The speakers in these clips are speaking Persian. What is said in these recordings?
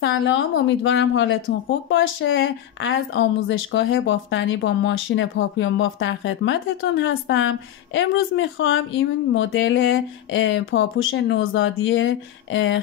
سلام، امیدوارم حالتون خوب باشه. از آموزشگاه بافتنی با ماشین پاپیون بافت در خدمتتون هستم. امروز میخوام این مدل پاپوش نوزادی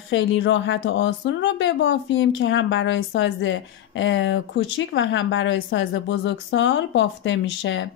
خیلی راحت و آسون رو ببافیم که هم برای سایز کوچیک و هم برای سایز بزرگسال بافته میشه.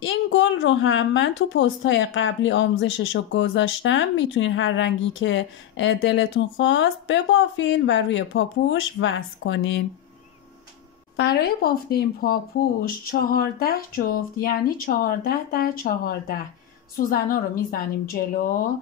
این گل رو هم من تو پست های قبلی آموزشش رو گذاشتم. میتونین هر رنگی که دلتون خواست ببافین و روی پاپوش وصل کنین. برای بافت این پاپوش 14 جفت یعنی 14 در 14 سوزنا رو میزنیم جلو،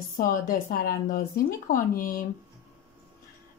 ساده سراندازی میکنیم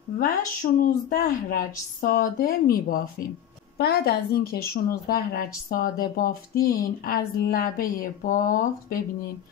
و 16 رج ساده میبافیم. بعد از اینکه 16 رج ساده بافتین، از لبه بافت ببینین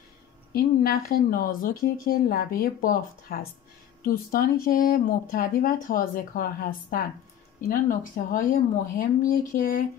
این نخ نازکی که لبه بافت هست. دوستانی که مبتدی و تازه کار هستن، اینا نکته های مهمیه که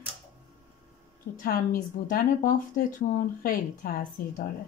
تو تمیز بودن بافتتون خیلی تاثیر داره.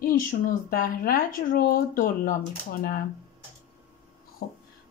این 16 رج رو دلا میکنم.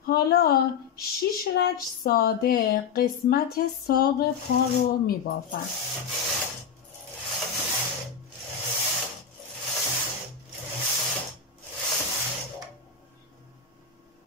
حالا 6 رج ساده قسمت ساق پا رو میبافم.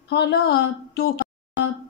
حالا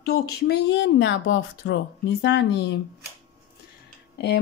دکمه نبافت رو میزنیم.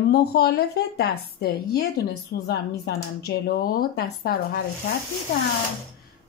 مخالف دسته یه دونه سوزن میزنم جلو، دسته رو حرکت میدم.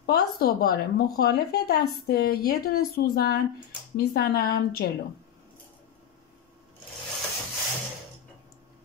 باز دوباره مخالف دسته یه دونه سوزن میزنم جلو.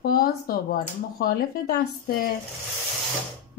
باز دوباره مخالف دسته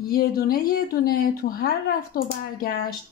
یه دونه تو هر رفت و برگشت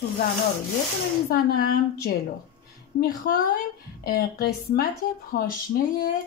سوزنا رو یه دونه میزنم جلو. میخوایم قسمت پاشنه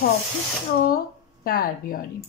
پاپوش رو در بیاریم.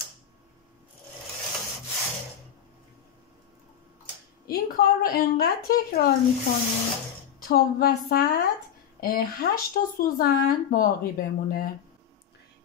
این کار رو انقدر تکرار میکنیم تا وسط 8 تا سوزن باقی بمونه.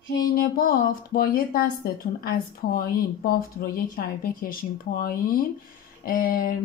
حین بافت با یه دستتون از پایین بافت رو یه کمی بکشین پایین،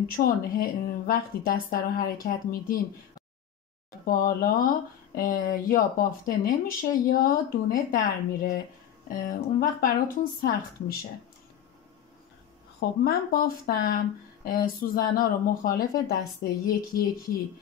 چون وقتی دست رو حرکت میدین بالا یا بافته نمیشه یا دونه در میره، اون وقت براتون سخت میشه. خب من بافتم، سوزنا رو مخالف دسته یکی یکی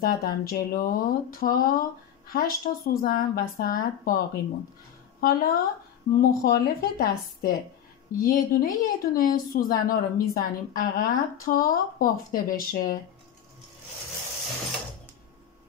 زدم جلو تا 8 تا سوزن وسط باقی موند. حالا مخالف دسته یه دونه سوزنا رو میزنیم عقب تا بافته بشه.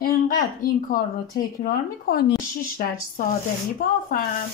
انقدر این کار رو تکرار میکنیم. 6 رج ساده میبافم.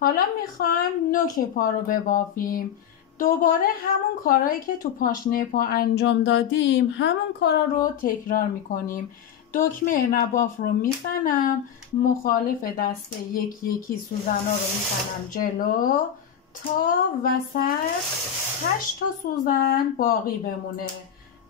حالا میخوایم نوک پا رو ببافیم. دوباره همون کارهایی که تو پاشنه پا انجام دادیم همون کارا رو تکرار میکنیم. دکمه نباف رو میزنم، مخالف دسته یکی یکی سوزنا رو میزنم جلو تا وسط 8 تا سوزن باقی بمونه.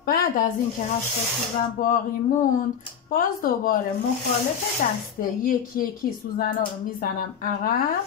بعد از اینکه 8 تا سوزن باقی موند، باز دوباره مخالف دسته یکی یکی سوزنا رو میزنم عقب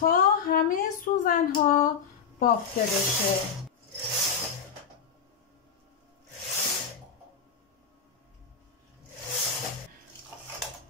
تا همه سوزن ها بافته بشه.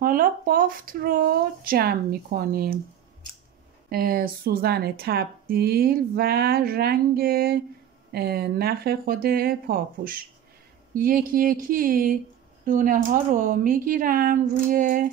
حالا بافت رو جمع میکنیم. سوزن تبدیل و رنگ نخ خود پاپوش. یکی یکی دونه ها رو میگیرم روی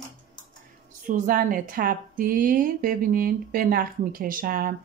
سوزن تبدیل، ببینین به نخ میکشم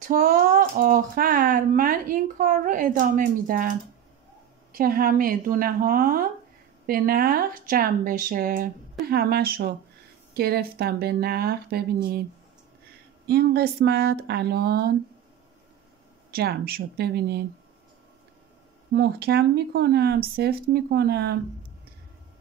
تا آخر. من این کار رو ادامه میدم که همه دونه ها به نخ جمع بشه. همشو گرفتم به نخ. ببینین این قسمت الان جمع شد. ببینین محکم میکنم، سفت میکنم.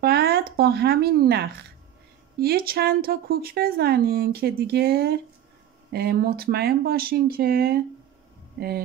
بعد با همین نخ یه چند تا کوک بزنین که دیگه مطمئن باشین که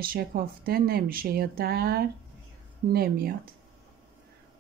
شکافته نمیشه یا در نمیاد.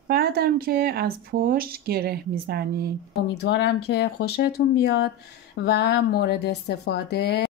بعدم که از پشت گره میزنید. امیدوارم که خوشتون بیاد و مورد استفاده